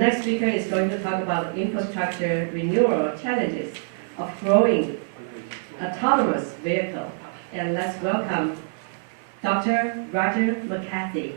next speaker is going to talk about infrastructure renewal challenges of growing autonomous vehicle. And let's welcome Dr. Roger McCarthy.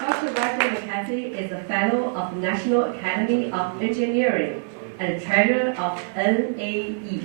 Dr. Roger McCarthy is a fellow of National Academy of Engineering and treasurer of NAE.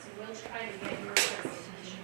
So we'll try to get your presentation.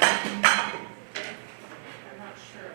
I'm not sure.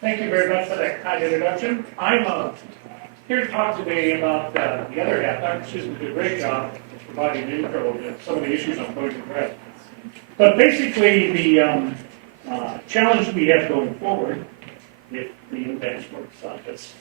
Thank you very much for that kind introduction. I'm here to talk today about the other half. Dr. Susan did a great job providing an intro to some of the issues I'm going to address. But basically, the challenge we have going forward, if the index works on this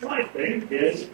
slide thing, is,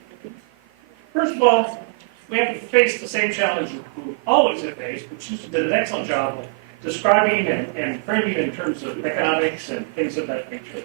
first of all, we have to face the same challenge we always have faced, which Susan did an excellent job of describing and framing in terms of economics and things of that nature.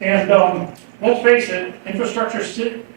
And let's face it, infrastructure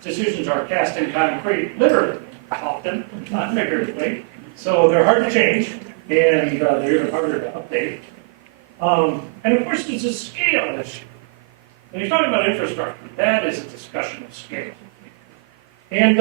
decisions are cast in concrete, literally, often, not figuratively. So they're hard to change, and they're even harder to update. And of course, there's a scale issue. When you're talking about infrastructure, that is a discussion of scale. And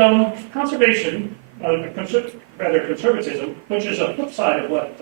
conservation, conservatism, which is a flip side of what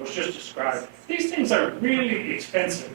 was just described, these things are really expensive.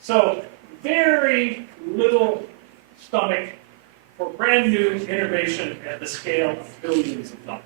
So very little stomach for brand new innovation at the scale of billions of dollars.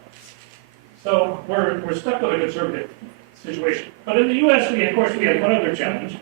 So we're stuck with a conservative situation. But in the U.S., of course, we have one other challenge.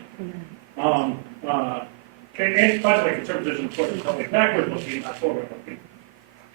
And by the way, conservatism, of course, is only backward-looking, not forward-looking.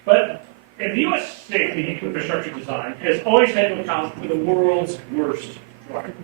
But in the U.S. safety infrastructure design has always had to account for the world's worst drivers.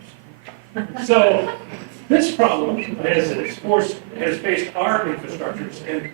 So this problem has faced our infrastructures, and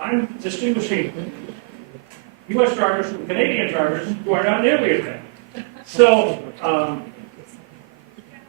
I'm distinguishing U.S. drivers from Canadian drivers who are not nearly as bad. So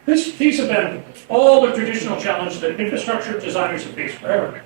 these have been all the traditional challenges that infrastructure designers have faced forever.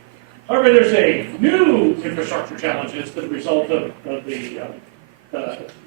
However, there's a new infrastructure challenges that result of the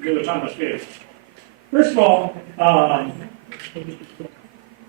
new autonomous vehicles. First of all,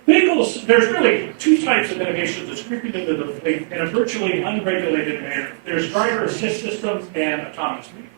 vehicles, there's really two types of innovations that's creeping into the fleet in a virtually unregulated manner. There's driver assist systems and autonomous vehicles.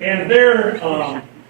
And they're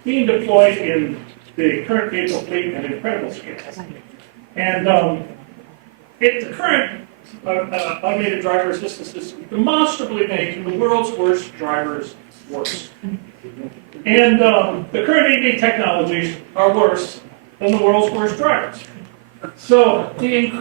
being deployed in the current vehicle fleet at incredible scales. And the current automated driver assistance system demonstrably make the world's worst drivers worse. And the current EV technologies are worse than the world's worst drivers. So the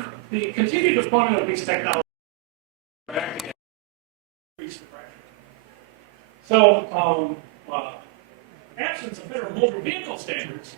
continued deployment of these technologies are acting to increase the pressure. So absence of federal motor vehicle standards,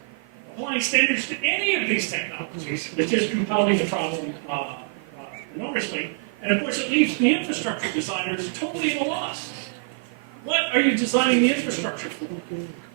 applying standards to any of these technologies is just compounding the problem enormously. And of course, it leaves the infrastructure designers totally at a loss. What are you designing the infrastructure for?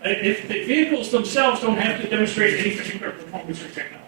If the vehicles themselves don't have to demonstrate any particular performance or technology.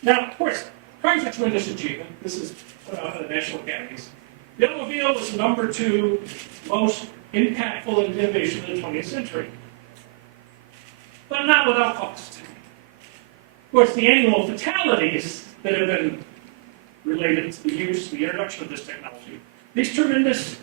Now, of course, cars are a tremendous achievement. This is the National Academies. The automobile was the #2 most impactful innovation in the 20th century. But not without cost. Of course, the annual fatalities that have been related to the introduction of this technology, these tremendous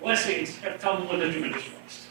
blessings have come with a tremendous cost.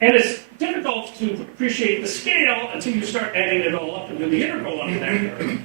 And it's difficult to appreciate the scale until you start adding it all up and do the integral on that curve.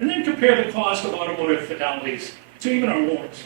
And then compare the cost of automotive fatalities to even our wars.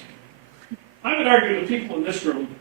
I would argue the people in this room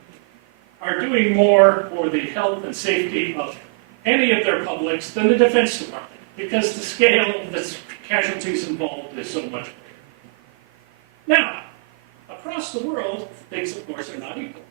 are doing more for the health and safety of any of their publics than the Defense Department, because the scale of the casualties involved is so much bigger. Now, across the world, things, of course, are not equal.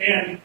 And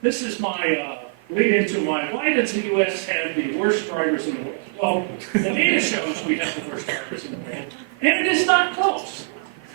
this is my lead into why does the U.S. have the worst drivers in the world? Well, the data shows we have the worst drivers in the world, and it is not close.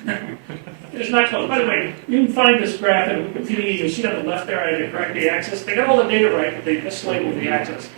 It is not close. By the way, you can find this graph in Wikipedia. You see on the left there, I had to correct the axis. They got all the data right, but they mislabeled the axis.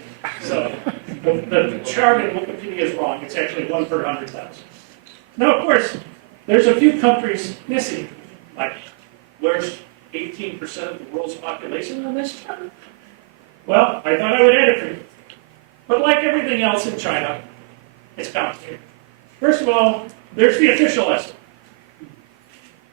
So the chart in Wikipedia is wrong. It's actually 1 per 100,000. Now, of course, there's a few countries missing, like where's 18% of the world's population on this chart? Well, I thought I would add it for you. But like everything else in China, it's complicated. First of all, there's the official estimate.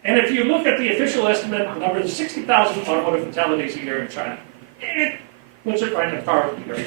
And if you look at the official estimate, the number is 60,000 automotive fatalities a year in China. Puts it right in the car of the year.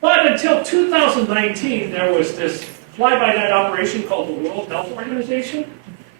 But until 2019, there was this fly-by-night operation called the World Health Organization.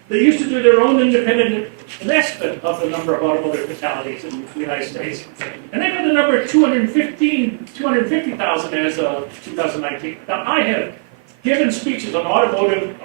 They used to do their own independent estimate of the number of automotive fatalities in the United States. And they got the number 250,000 as of 2019. Now, I have given speeches on automotive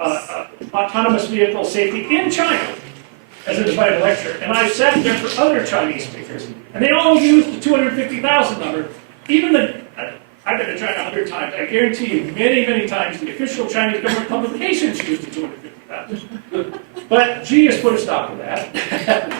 autonomous vehicle safety in China as an invited lecture. And I've sat there for other Chinese speakers. And they all use the 250,000 number. Even I've been to China 100 times. I guarantee you, many, many times, the official Chinese government publications use the 250,000. But Xi has put a stop to that.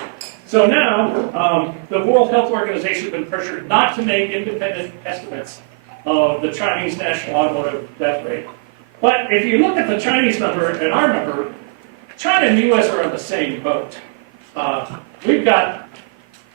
So now, the World Health Organization has been pressured not to make independent estimates of the Chinese national automotive death rate. But if you look at the Chinese number and our number, China and the U.S. are on the same boat. We've got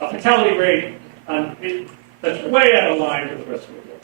a fatality rate that's way out of line with the rest of the world.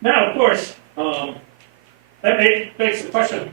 Now, of course, that begs the question,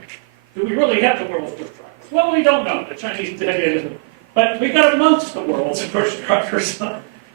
do we really have the world's worst drivers? Well, we don't know. The Chinese did it, but we got amongst the world's worst drivers.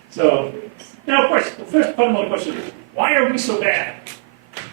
So, now, of course, the first fundamental question is, why are we so bad?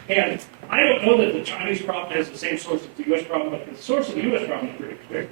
And I don't know that the Chinese problem has the same source as the U.S. problem, but the source of the U.S. problem is pretty clear.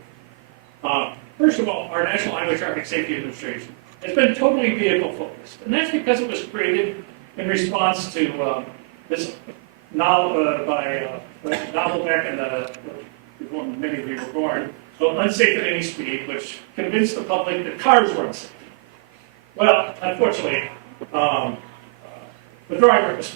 First of all, our National Highway Traffic Safety Administration has been totally vehicle-focused. And that's because it was created in response to this novel back in before many of you were born, called Unsafe at Any Speed, which convinced the public that cars were unsafe. Well, unfortunately, the driver is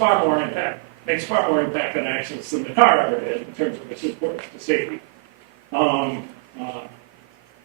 makes far more impact on accidents than the car ever did in terms of its importance to safety.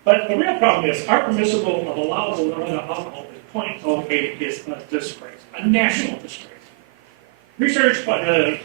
But the real problem is our permissible of allowable limit of alcohol is 0.08 is a disgrace, a national disgrace. Research by the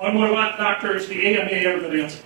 automotive doctors, the AMA, everybody else,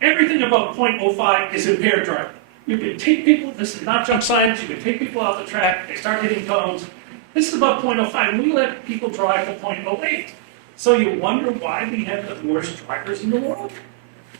everything above 0.05 is impaired driving. You can take people, this is not junk science, you can take people off the track, they start hitting cones. This is above 0.05, and we let people drive to 0.08. So you wonder why we have the worst drivers in the world?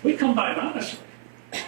We come by it honestly.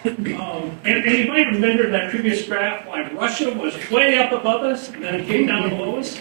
And you might remember in that previous graph why Russia was way up above us, and then it came down below us,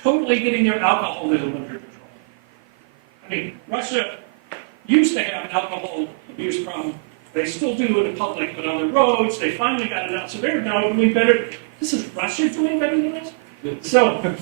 totally getting their alcoholism under control. I mean, Russia used to have an alcohol abuse problem. They still do in the public, but on the roads, they finally got it out. So they're now doing better. This is Russia doing better than us? So, and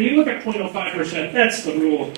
you look at 0.05%, that's the rule,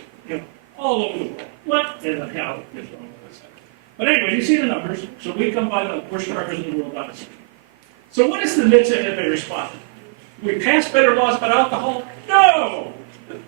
all over the world. What in the hell is wrong with us? But anyway, you see the numbers. So we come by the worst drivers in the world, honestly. So what is the NHTSA have they responded? We pass better laws about alcohol? No!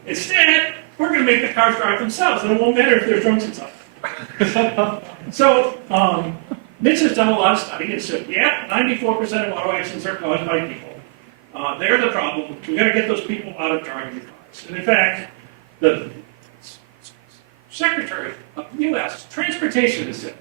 Instead, we're going to make the cars drive themselves, and it won't matter if they're drunk inside. So, NHTSA's done a lot of study and said, yeah, 94% of auto accidents are caused by people. They're the problem. We've got to get those people out of driving the cars. And in fact, the Secretary of the U.S. Transportation has said,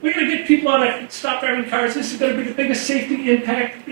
we're going to get people out of stop driving cars. This is going to be the biggest safety impact,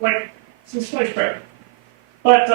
like since sliced bread. But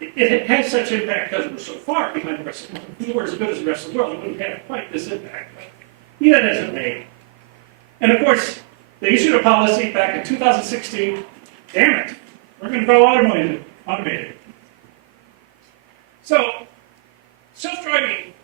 it has such impact because we're so far behind the rest of the world. If we were as good as the rest of the world, it wouldn't have quite this impact. But that hasn't made. And of course, they issued a policy back in 2016. Damn it, we're going to go automated. So, self-driving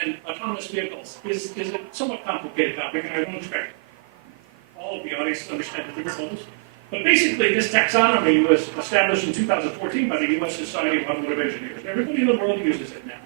and autonomous vehicles is a somewhat complicated topic, and I don't expect all of the audience to understand the different levels. But basically, this taxonomy was established in 2014 by the U.S. Society of Automotive Engineers. Everybody in the world uses it now.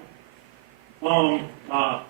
Our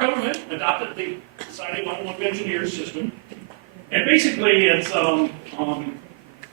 government adopted the Society of Automotive Engineers system. And basically, it's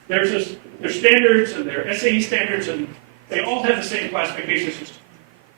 there's standards and there are FCAE standards, and they all have the same classification system.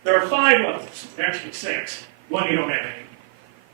There are 5 levels, actually 6. One you don't have any.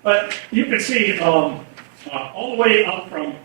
But you can see all the way up from,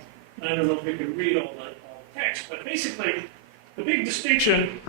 I don't know if you can read all the text, but basically, the big distinction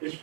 is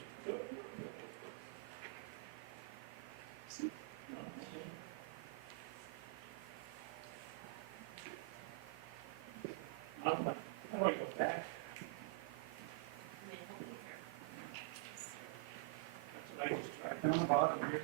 And on the bottom, here's.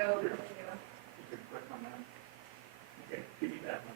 Oh, You can click on that. Okay, give me that one.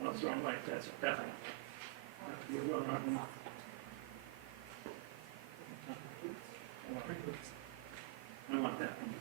Well, it's wrong like that's definitely. You're wrong. I want that one.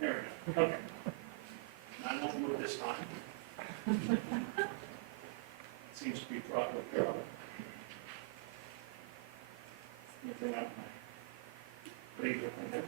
There we go. Okay. I won't move this time. Seems to be proper. Anything out? Leave it right there.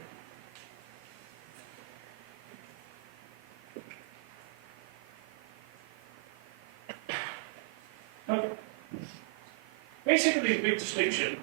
Okay. Basically, the big distinction.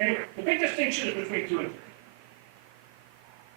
Anyway, the big distinction is between 2 and 3.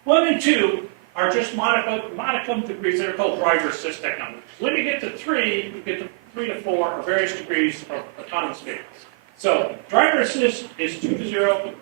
1 and 2 are just modicum degrees that are called driver assist technologies. When you get to 3, you get to 3 to 4 are various degrees of autonomous vehicles. So driver assist is 2 to 0.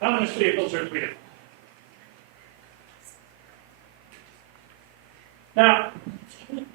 Autonomous vehicles are 3 to 4. Now,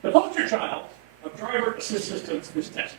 the poster child of driver assist systems is Tesla.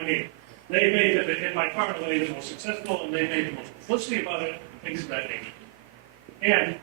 I mean, they made it in my car, they made the most successful, and they made the most publicity about it, and things of that nature. And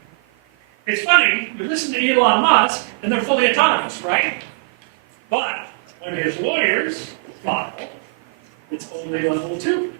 it's funny, you listen to Elon Musk, and they're fully autonomous, right? But when his lawyers file, it's only level 2.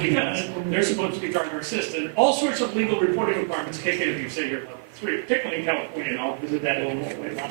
Because they're supposed to be driver assisted. All sorts of legal reporting requirements kick in if you say you're level 3, particularly in California, and I'll visit that a little more later.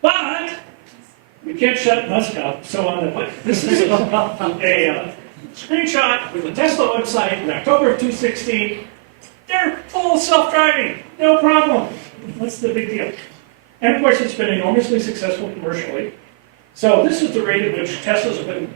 But we can't shut Musk up. So on the this is a screenshot with the Tesla website in October of 2016. They're full self-driving, no problem. What's the big deal? And of course, it's been enormously successful commercially. So this is the rate at which Teslas have been.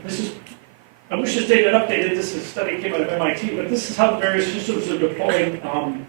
I wish this data had updated. This is a study came out of MIT, but this is how the various systems are deployed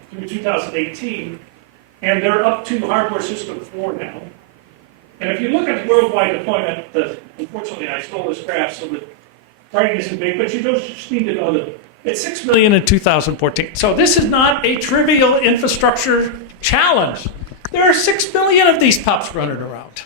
through 2018, and they're up to hardware system 4 now. And if you look at the worldwide deployment, unfortunately I stole this graph so that writing isn't big, but you just need to know that it's 6 million in 2014. So this is not a trivial infrastructure challenge. There are 6 million of these pups running around.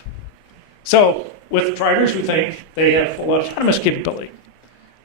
So with drivers who think they have full autonomous capability.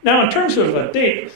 Now in terms of date,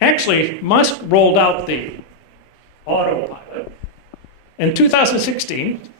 actually Musk rolled out the autopilot in 2016.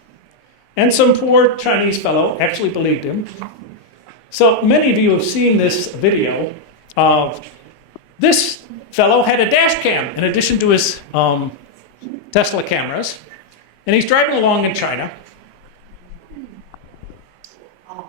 And some poor Chinese fellow actually believed him. So many of you have seen this video of this fellow had a dash cam in addition to his Tesla cameras. And he's driving along in China.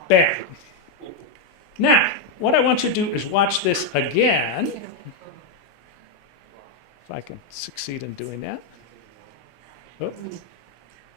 Bam. Now, what I want you to do is watch this again. If I can succeed in doing that. Oh.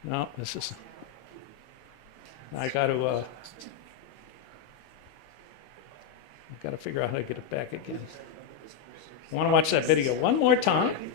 No, this is... I got to figure out how to get it back again. I want to watch that video one more time.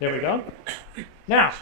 There we go. Now,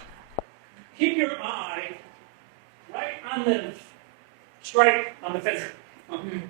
keep your eye right on the stripe on the fender. I'm going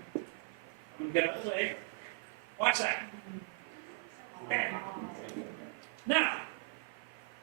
to get out of the way. Watch that. Okay. Now,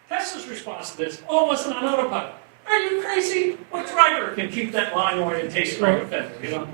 Tesla's response to this, oh, it's not autopilot. Are you crazy? What driver can keep that line orientation right with that? You know?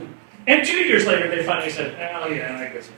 And 2 years later, they finally said, oh, yeah, I guess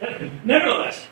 it's nevertheless,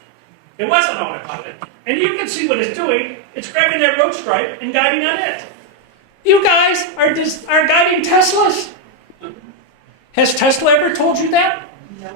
it wasn't autopilot. And you can see what it's doing. It's grabbing that road stripe and guiding on it. You guys are guiding Teslas. Has Tesla ever told you that? no.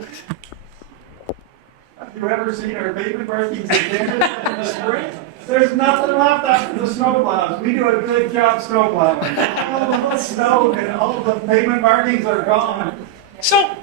Have you ever seen our pavement markings in the spring? There's nothing left after the snowplows. We do a good job snowplowing. All the snow and all the pavement markings are gone. So,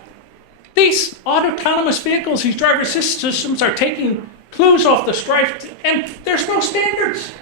these autonomous vehicles, these driver assist systems are taking clues off the stripe, and there's no standards.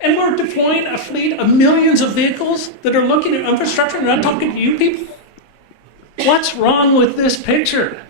And we're deploying a fleet of millions of vehicles that are looking at infrastructure, and I'm talking to you people. What's wrong with this picture?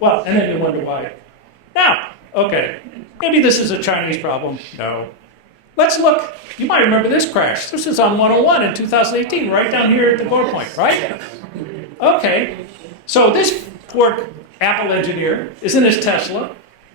Well, and then you wonder why. Now, okay, maybe this is a Chinese problem. No. Let's look. You might remember this crash. This is on 101 in 2018, right down here at the core point, right? Okay, so this poor Apple engineer is in his Tesla,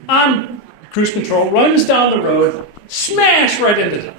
on cruise control, runs down the road, smash right into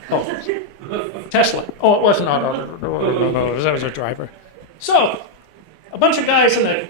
Tesla. Oh, it wasn't no, that was a driver. So, a bunch of guys in a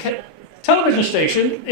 television station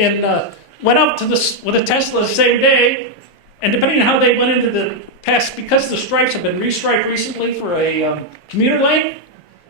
went up to this with a Tesla the same day, and depending on how they went into the past, because the stripes have been restriped recently for a commuter lane,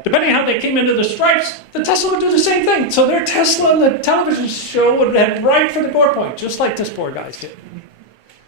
depending on how they came into the stripes, the Tesla would do the same thing. So their Tesla in the television show would head right for the gore point, just like this poor guy's did.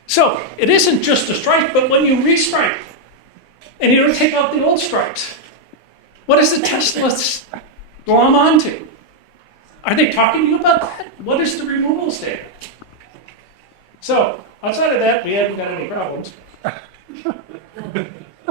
So it isn't just a stripe, but when you restripe and you don't take out the old stripes, what does the Tesla glom onto? Are they talking to you about that? What is the removal standard? So outside of that, we haven't got any problems.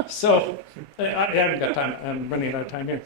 So I haven't got time. I'm running out of time here.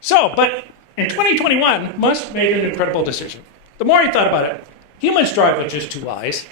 So, but in 2021, Musk made an incredible decision. The more he thought about it, humans drive with just two eyes.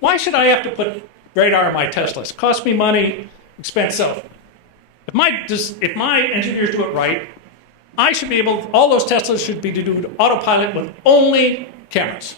Why should I have to put radar on my Teslas? It costs me money, expense. So if my engineers do it right, I should be able, all those Teslas should be to do autopilot with only cameras.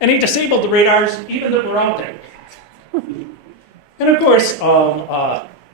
And he disabled the radars, even that were out there. And of course,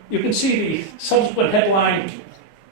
you can see the subsequent headline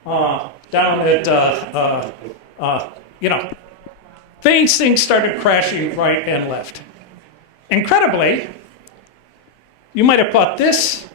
down at, things started crashing right and left. Incredibly, you might have caught this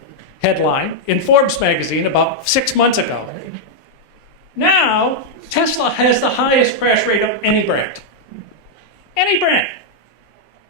headline in Forbes magazine about 6 months ago. Now, Tesla has the highest crash rate of any brand. Any brand.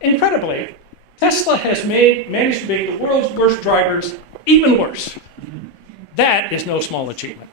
Incredibly, Tesla has managed to make the world's worst drivers even worse. That is no small achievement.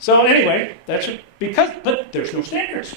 So anyway, but there's no standards.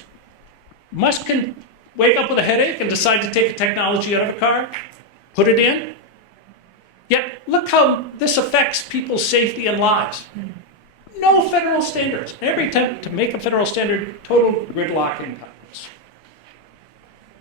Musk can wake up with a headache and decide to take a technology out of a car, put it in. Yet look how this affects people's safety and lives. No federal standards. Every attempt to make a federal standard, total gridlock in Congress.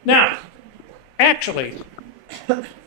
Now, actually,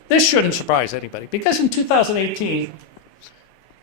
this shouldn't surprise anybody, because in 2018,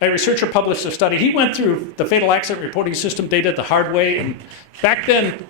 a researcher published a study. He went through the fatal accident reporting system data the hard way, and back then,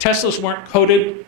Teslas weren't coded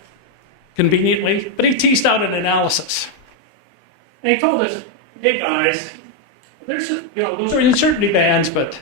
conveniently, but he teased out an analysis. And he told us, hey guys, those are uncertainty bands, but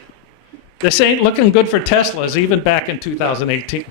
this ain't looking good for Teslas, even back in 2018.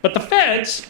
But the feds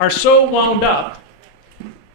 are so wound up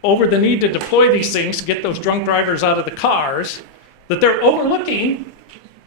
over the need to deploy these things to get those drunk drivers out of the cars that they're overlooking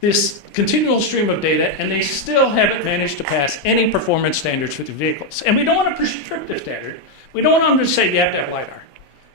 this continual stream of data, and they still haven't managed to pass any performance standards for the vehicles. And we don't want a prescriptive standard. We don't want them to say you have to have LiDAR.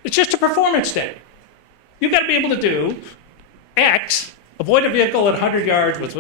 It's just a performance standard. You've got to be able to do X, avoid a vehicle at 100 yards with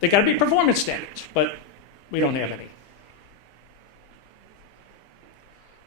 they got to be performance standards, but we don't have any.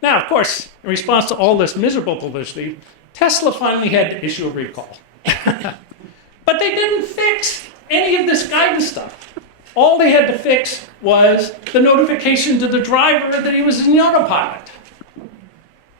Now, of course, in response to all this miserable publicity, Tesla finally had to issue a recall. But they didn't fix any of this guidance stuff. All they had to fix was the notification to the driver that he was in the autopilot.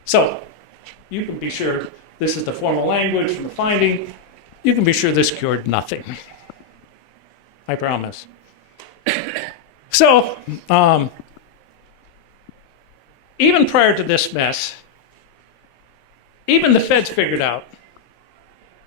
So, you can be sure this is the formal language from the finding. You can be sure this cured nothing. I promise. So, even prior to this mess, even the feds figured out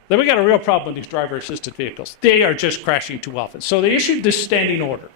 that we got a real problem with these driver-assisted vehicles. They are just crashing too often. So they issued this standing order.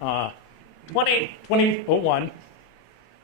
2001,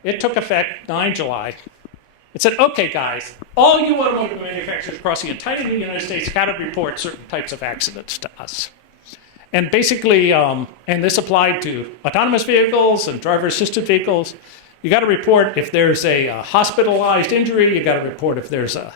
it took effect 9 July. It said, okay, guys, all you automotive manufacturers across the entire United States got to report certain types of accidents to us. And basically, and this applied to autonomous vehicles and driver-assisted vehicles. You got to report if there's a hospitalized injury. You got to report if there's a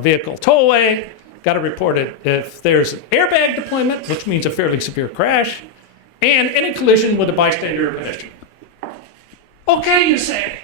vehicle towaway. Got to report it if there's an airbag deployment, which means a fairly severe crash, and any collision with a bystander or pedestrian. Okay, you say.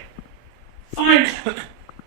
Fine.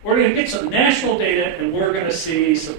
We're going to get some national data, and we're going to see some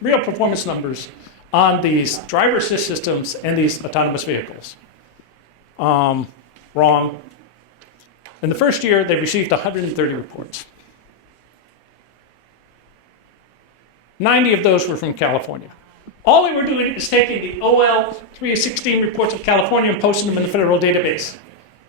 real performance numbers on these driver assist systems and these autonomous vehicles. Wrong. In the first year, they received 130 reports. 90 of those were from California. All they were doing is taking the OL 316 reports of California and posting them in the federal database.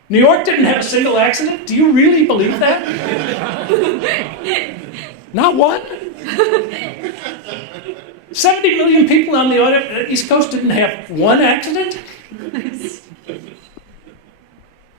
New York didn't have a single accident? Do you really believe that? Not one? 70 million people on the East Coast didn't have one accident?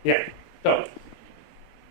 Yeah, so.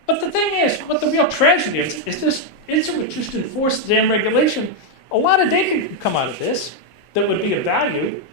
But the thing is, what the real tragedy is this instrument just enforce the damn regulation. A lot of data could come out of this that would be of value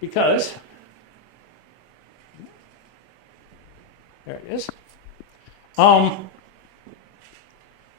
because, there it is.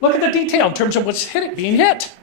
Look at the detail in terms of what's being hit.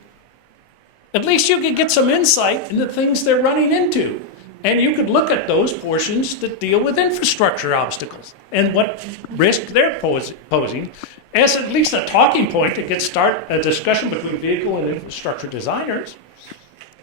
At least you could get some insight into things they're running into. And you could look at those portions that deal with infrastructure obstacles and what risk they're posing as at least a talking point to get start a discussion between vehicle and infrastructure designers.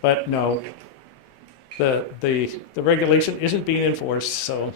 But no, the regulation isn't being enforced, so.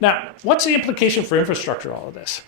Now, what's the implication for infrastructure, all of this?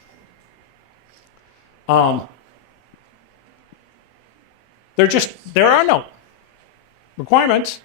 There are no requirements.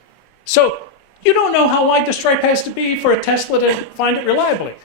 So you don't know how wide the stripe has to be for a Tesla to find it reliably.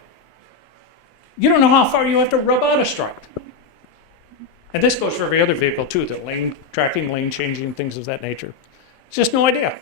You don't know how far you have to rub out a stripe. And this goes for every other vehicle too, the lane tracking, lane changing, things of that nature. Just no idea.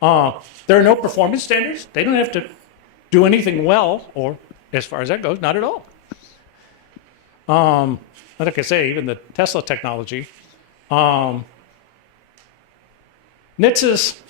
There are no performance standards. They don't have to do anything well, or as far as that goes, not at all. Like I say, even the Tesla technology, NHTSA's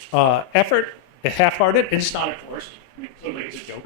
effort is half-hearted, and it's not enforced. Literally, it's a joke.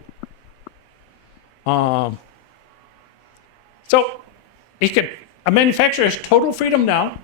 So a manufacturer has total freedom now.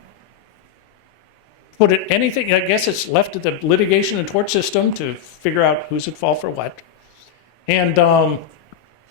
Put it anything, I guess it's left to the litigation and tort system to figure out who's at fault for what. And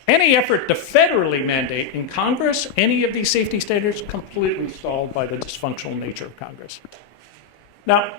any effort to federally mandate in Congress any of these safety standards completely stalled by the dysfunctional nature of Congress. Now,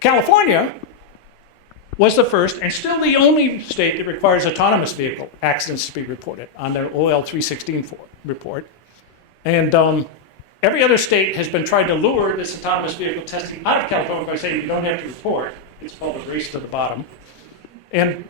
California was the first and still the only state that requires autonomous vehicle accidents to be reported on their OL 316 report. And every other state has been trying to lure this autonomous vehicle testing out of California by saying you don't have to report. It's called a race to the bottom. And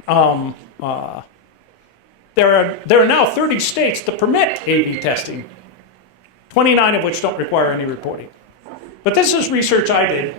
there are now 30 states that permit AV testing, 29 of which don't require any reporting. But this is research I did,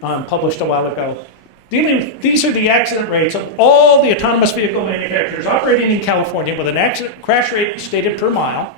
published a while ago. These are the accident rates of all the autonomous vehicle manufacturers operating in California with an accident crash rate stated per mile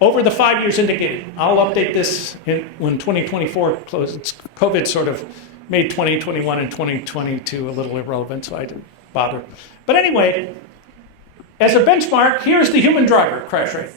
over the 5 years indicated. I'll update this when 2024 closes. COVID sort of made 2021 and 2022 a little irrelevant, so I didn't bother. But anyway, as a benchmark, here's the human driver crash rate.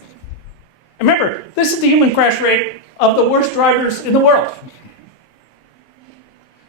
Remember, this is the human crash rate of the worst drivers in the world.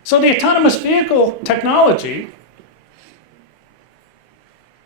So the autonomous vehicle technology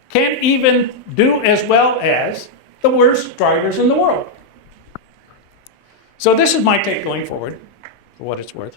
can't even do as well as the worst drivers in the world. So this is my take going forward, for what it's worth.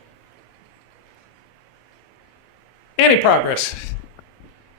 Any progress?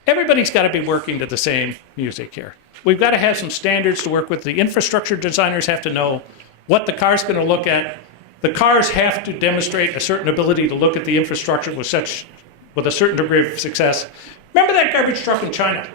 Everybody's got to be working to the same music here. We've got to have some standards to work with. The infrastructure designers have to know what the car's going to look at. The cars have to demonstrate a certain ability to look at the infrastructure with a certain degree of success. Remember that garbage truck in China?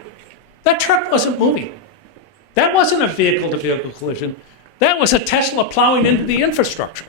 That truck wasn't moving. That wasn't a vehicle-to-vehicle collision. That was a Tesla plowing into the infrastructure.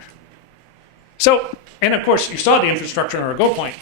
So, and of course, you saw the infrastructure in our go point.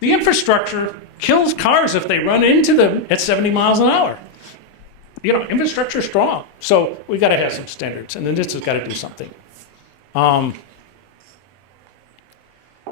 The infrastructure kills cars if they run into them at 70 miles an hour. You know, infrastructure is strong. So we've got to have some standards, and then this has got to do something.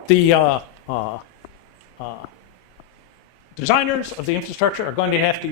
The designers of the infrastructure are going to have to,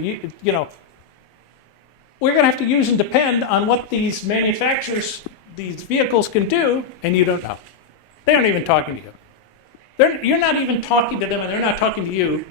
we're going to have to use and depend on what these manufacturers, these vehicles can do, and you don't know. They aren't even talking to you. You're not even talking to them, and they're not talking to you,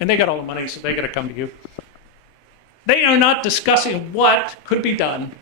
and they got all the money, so they got to come to you. They are not discussing what could be done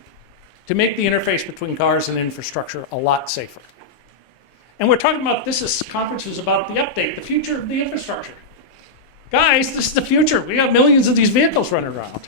to make the interface between cars and infrastructure a lot safer. And we're talking about, this conference is about the update, the future of the infrastructure. Guys, this is the future. We have millions of these vehicles running around.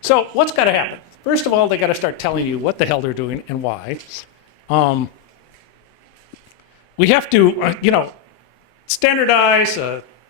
So what's got to happen? First of all, they got to start telling you what the hell they're doing and why. We have to, standardize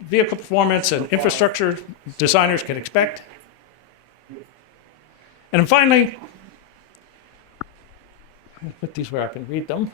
vehicle performance and infrastructure designers can expect. And finally, put these where I can read them.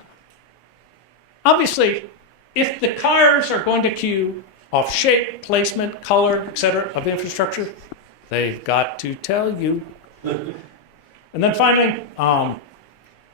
Obviously, if the cars are going to queue off shape, placement, color, etc. of infrastructure, they've got to tell you. And then finally,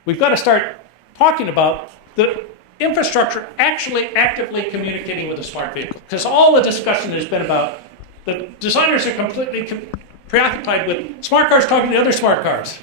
we've got to start talking about the infrastructure actually actively communicating with a smart vehicle. Because all the discussion has been about the designers are completely preoccupied with smart cars talking to other smart cars.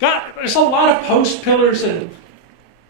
God, there's a lot of post pillars and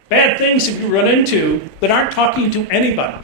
bad things that you run into that aren't talking to anybody.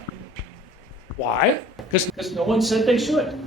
Why? Because no one said they should.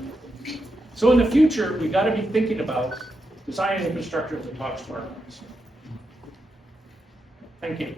So in the future, we've got to be thinking about designing infrastructure that talks to our cars. Thank you.